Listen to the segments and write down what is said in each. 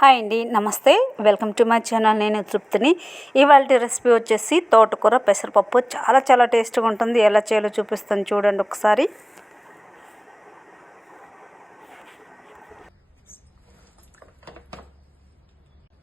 Hi అండి, నమస్తే. Welcome to my channel. నేను తృప్తిని. ఇవాళ రెసిపీ వచ్చేసి తోటకూర పెసరపప్పు. చాలా టేస్ట్గా ఉంటుంది. ఎలా చేయాలో చూపిస్తాను, చూడండి ఒకసారి.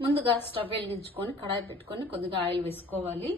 ముందుగా స్టవ్ వెలిగించుకొని కడాయి పెట్టుకొని కొద్దిగా ఆయిల్ వేసుకోవాలి.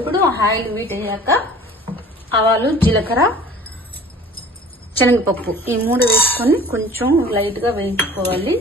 ఇప్పుడు ఆయిల్ వీట్ అయ్యాక ఆవాలు, జీలకర్ర, శనగపప్పు ఈ మూడు వేసుకొని కొంచెం లైట్గా వేయించుకోవాలి.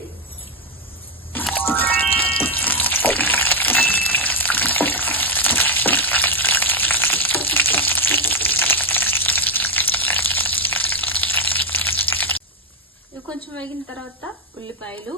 ఇవి కొంచెం వేగిన తర్వాత ఉల్లిపాయలు,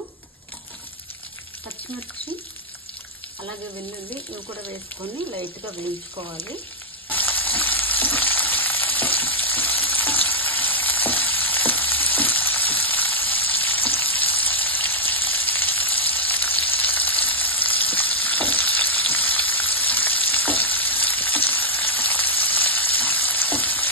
పచ్చిమిర్చి, అలాగే వెల్లుల్లి ఇవి కూడా వేసుకొని లైట్గా వేయించుకోవాలి.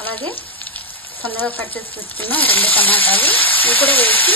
అలాగే సన్నగా కట్ చేసి పెట్టుకున్న 2 టమాటాలు ఇవి కూడా వేసి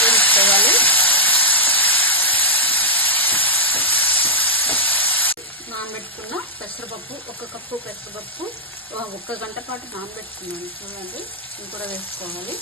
వేయించుకోవాలి. నానబెట్టుకున్న పెసరపప్పు, 1 కప్పు పెసరపప్పు 1 గంట పాటు నానబెట్టుకున్నాను. చూడండి, ఇవి కూడా వేసుకోవాలి.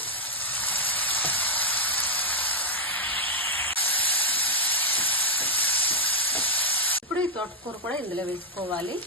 ఇప్పుడు ఈ తోటకూర కూడా ఇందులో వేసుకోవాలి.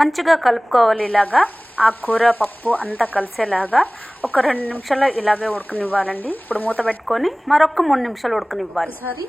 మంచిగా కలుపుకోవాలి. ఇలాగా ఆ కూర పప్పు అంతా కలిసేలాగా ఒక 2 నిమిషాలు ఇలాగే ఉడకనివ్వాలండి. ఇప్పుడు మూత పెట్టుకొని మరొక 3 నిమిషాలు ఉడకనివ్వాలి. ఒకసారి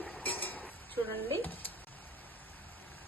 చూడండి.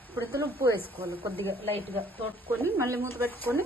ఇప్పుడు ఇందులో ఉప్పు వేసుకోవాలి. కొద్దిగా లైట్గా తోడుకొని మళ్ళీ మూత పెట్టుకొని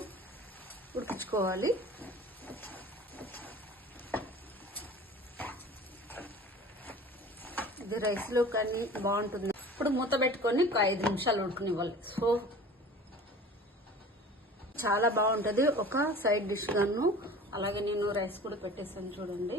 ఉడికించుకోవాలి. ఇది రైస్లో కానీ బాగుంటుంది. ఇప్పుడు మూత పెట్టుకొని ఒక 5 నిమిషాలు ఉడకనివ్వాలి. సో చాలా బాగుంటుంది. ఒక సైడ్ డిష్ గాను. అలాగే నేను రైస్ కూడా పెట్టేసాను. చూడండి,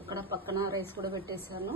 అక్కడ పక్కన రైస్ కూడా పెట్టేసాను.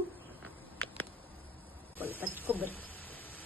పచ్చి కొబ్బరి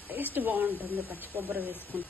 టేస్ట్ బాగుంటుంది. పచ్చి కొబ్బరి వేసుకుని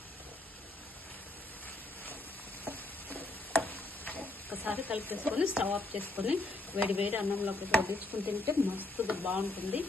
ఒకసారి కలిపేసుకొని స్టవ్ ఆఫ్ చేసుకొని వేడి అన్నంలోకి వడ్డించుకుని తింటే మస్తుగా బాగుంటుంది.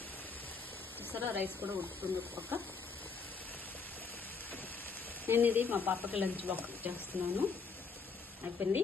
చూసారా, రైస్ కూడా ఉడుకుతుంది ఒక పక్క. నేను ఇది మా పాపకి లంచ్ బాక్స్ చేస్తున్నాను. అయిపోయింది.